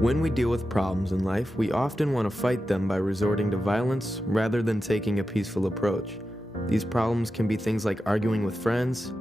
When we deal with problems in life, we often want to fight them by resorting to violence rather than taking a peaceful approach. These problems can be things like arguing with friends,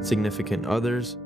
significant others,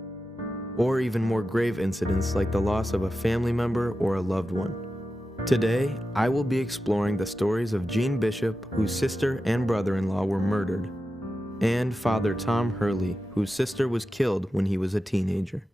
or even more grave incidents like the loss of a family member or a loved one. Today, I will be exploring the stories of Gene Bishop, whose sister and brother-in-law were murdered, and Father Tom Hurley, whose sister was killed when he was a teenager.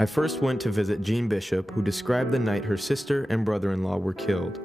I first went to visit Gene Bishop, who described the night her sister and brother-in-law were killed.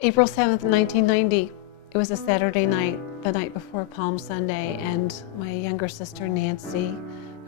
April 7th, 1990. It was a Saturday night, the night before Palm Sunday, and my younger sister Nancy,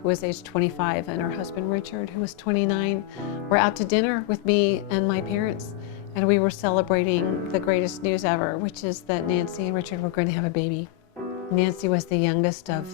who was age 25, and her husband Richard, who was 29, were out to dinner with me and my parents, and we were celebrating the greatest news ever, which is that Nancy and Richard were going to have a baby. Nancy was the youngest of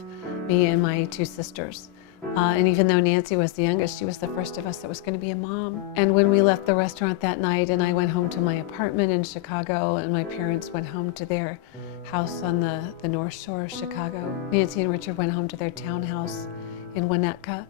me and my two sisters. And even though Nancy was the youngest, she was the first of us that was going to be a mom. And when we left the restaurant that night and I went home to my apartment in Chicago and my parents went home to their house on the North Shore of Chicago, Nancy and Richard went home to their townhouse in Winnetka.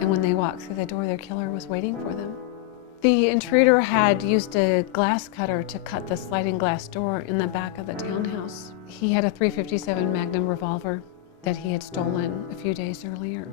And when they walked through the door, their killer was waiting for them. The intruder had used a glass cutter to cut the sliding glass door in the back of the townhouse. He had a .357 Magnum revolver that he had stolen a few days earlier.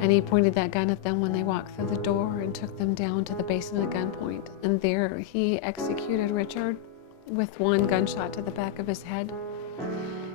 And he pointed that gun at them when they walked through the door and took them down to the basement at gunpoint. And there he executed Richard with one gunshot to the back of his head.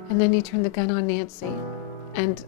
And then he turned the gun on Nancy. And,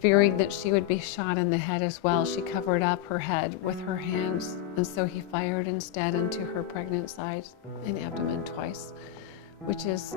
fearing that she would be shot in the head as well, she covered up her head with her hands. And so he fired instead into her pregnant side and abdomen twice, which is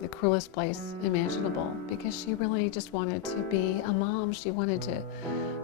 the cruelest place imaginable, because she really just wanted to be a mom. She wanted to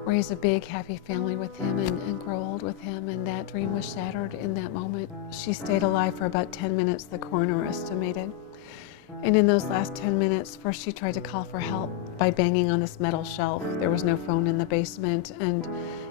raise a big, happy family with him and grow old with him, and that dream was shattered in that moment. She stayed alive for about 10 minutes, the coroner estimated. And in those last 10 minutes, first she tried to call for help by banging on this metal shelf. There was no phone in the basement, and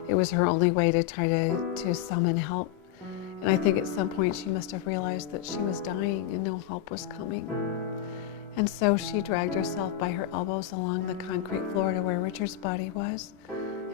it was her only way to try to summon help. And I think at some point she must have realized that she was dying and no help was coming. And so she dragged herself by her elbows along the concrete floor to where Richard's body was.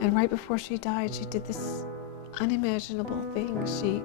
And right before she died, she did this unimaginable thing. She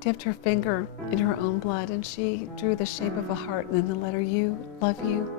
dipped her finger in her own blood and she drew the shape of a heart and then the letter U, love you.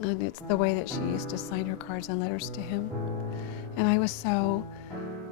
And it's the way that she used to sign her cards and letters to him. And I was so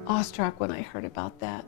awestruck when I heard about that,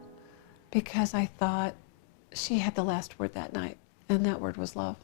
because I thought she had the last word that night, and that word was love.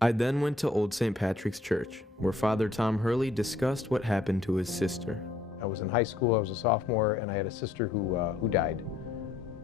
I then went to Old St. Patrick's Church, where Father Tom Hurley discussed what happened to his sister. I was in high school, I was a sophomore, and I had a sister who died.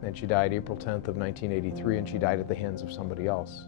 And she died April 10th of 1983, and she died at the hands of somebody else.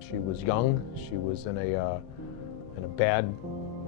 She was young, she was in a bad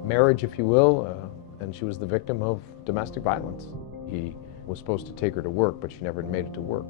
marriage, if you will, and she was the victim of domestic violence. He was supposed to take her to work, but she never made it to work.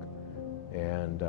And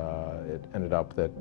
it ended up that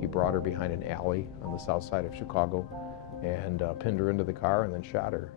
he brought her behind an alley on the south side of Chicago and pinned her into the car and then shot her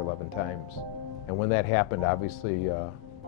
11 times. And when that happened, obviously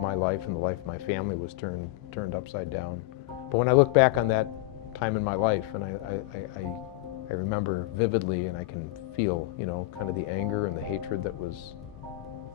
my life and the life of my family was turned upside down. But when I look back on that time in my life, and I remember vividly, and I can feel, kind of the anger and the hatred that was,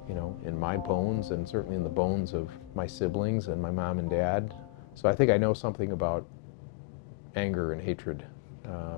in my bones, and certainly in the bones of my siblings and my mom and dad. So I think I know something about anger and hatred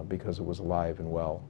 because it was alive and well.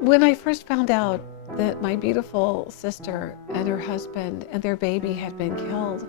When I first found out that my beautiful sister and her husband and their baby had been killed,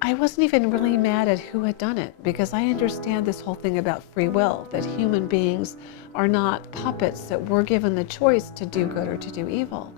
I wasn't even really mad at who had done it, because I understand this whole thing about free will, that human beings are not puppets, that we're given the choice to do good or to do evil.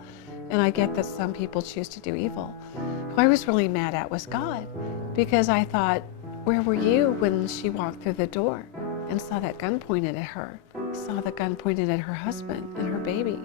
And I get that some people choose to do evil. Who I was really mad at was God, because I thought, where were you when she walked through the door and saw that gun pointed at her, saw the gun pointed at her husband and her baby?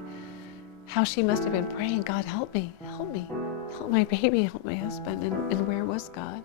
How she must have been praying, God, help me, help me, help my baby, help my husband, and where was God?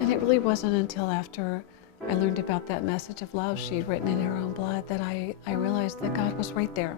And it really wasn't until after I learned about that message of love she'd written in her own blood that I realized that God was right there.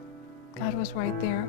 God was right there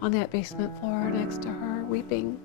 on that basement floor next to her, weeping.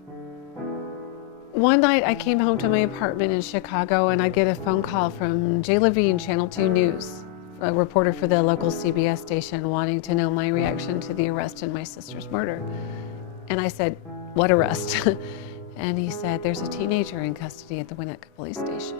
One night I came home to my apartment in Chicago and I get a phone call from Jay Levine, Channel 2 News, a reporter for the local CBS station, wanting to know my reaction to the arrest in my sister's murder. And I said, "What arrest?" And he said, "There's a teenager in custody at the Winnetka police station."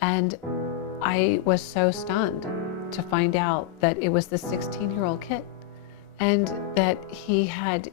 And I was so stunned to find out that it was this 16-year-old kid and that he had,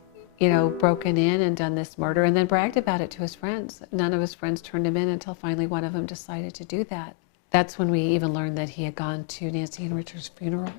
broken in and done this murder and then bragged about it to his friends. None of his friends turned him in until finally one of them decided to do that. That's when we even learned that he had gone to Nancy and Richard's funeral.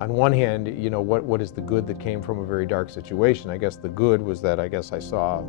On one hand, what is the good that came from a very dark situation? I guess the good was that I saw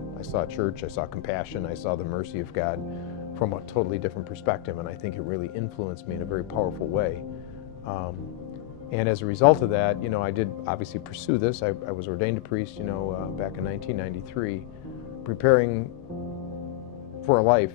church, I saw compassion, I saw the mercy of God from a totally different perspective, and I think it really influenced me in a very powerful way. And as a result of that, I did obviously pursue this. I was ordained a priest, back in 1993, preparing for a life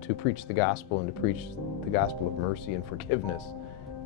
to preach the gospel and to preach the gospel of mercy and forgiveness.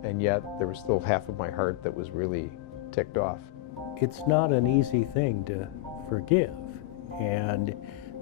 And yet there was still half of my heart that was really ticked off. It's not an easy thing to forgive, and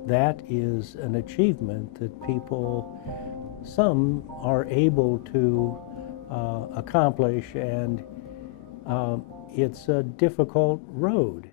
that is an achievement that some are able to accomplish, and it's a difficult road.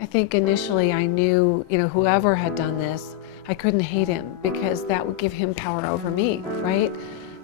I think initially I knew, whoever had done this, I couldn't hate him because that would give him power over me, right?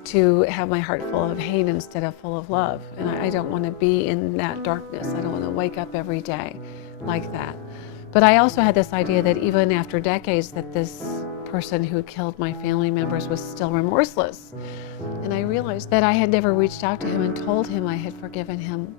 To have my heart full of hate instead of full of love. And I don't want to be in that darkness. I don't want to wake up every day like that. But I also had this idea that even after decades that this person who killed my family members was still remorseless. And I realized that I had never reached out to him and told him I had forgiven him.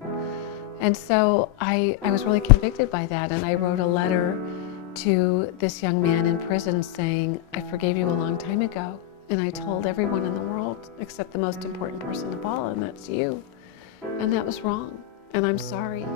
And so I was really convicted by that, and I wrote a letter to this young man in prison saying, "I forgave you a long time ago, and I told everyone in the world except the most important person of all, and that's you. And that was wrong, and I'm sorry."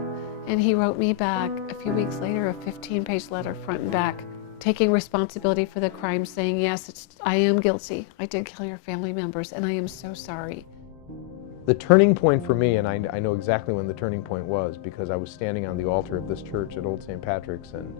And he wrote me back a few weeks later a 15-page letter, front and back, taking responsibility for the crime, saying, "Yes, I am guilty. I did kill your family members, and I am so sorry." The turning point for me, and I know exactly when the turning point was, because I was standing on the altar of this church at Old St. Patrick's, and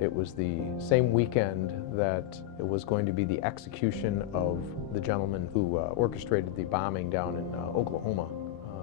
it was the same weekend that it was going to be the execution of the gentleman who orchestrated the bombing down in Oklahoma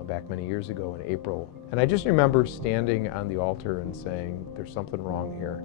back many years ago in April. And I just remember standing on the altar and saying, "There's something wrong here.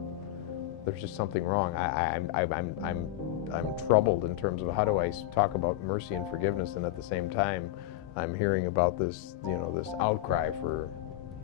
There's just something wrong." I'm troubled in terms of how do I talk about mercy and forgiveness, and at the same time I'm hearing about this, this outcry for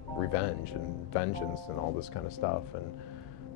revenge and vengeance and all this kind of stuff. And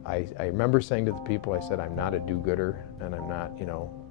I remember saying to the people, I said, "I'm not a do-gooder, and I'm not,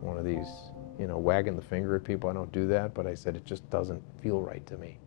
one of these, wagging the finger at people. I don't do that." But I said, it just doesn't feel right to me.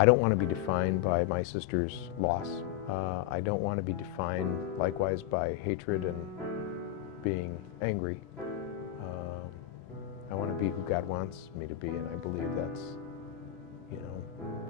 I don't want to be defined by my sister's loss. I don't want to be defined likewise by hatred and being angry. I want to be who God wants me to be, and I believe that's,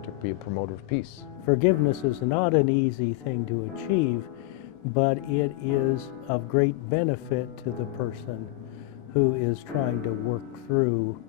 to be a promoter of peace. Forgiveness is not an easy thing to achieve, but it is of great benefit to the person who is trying to work through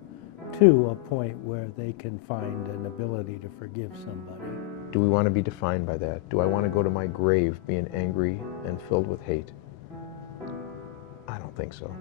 to a point where they can find an ability to forgive somebody. Do we want to be defined by that? Do I want to go to my grave being angry and filled with hate? I don't think so.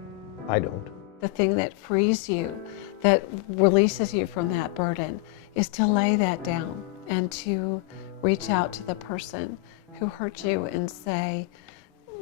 I don't. The thing that frees you, that releases you from that burden, is to lay that down and to reach out to the person who hurt you and say,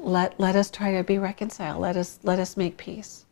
let us try to be reconciled. Let us make peace.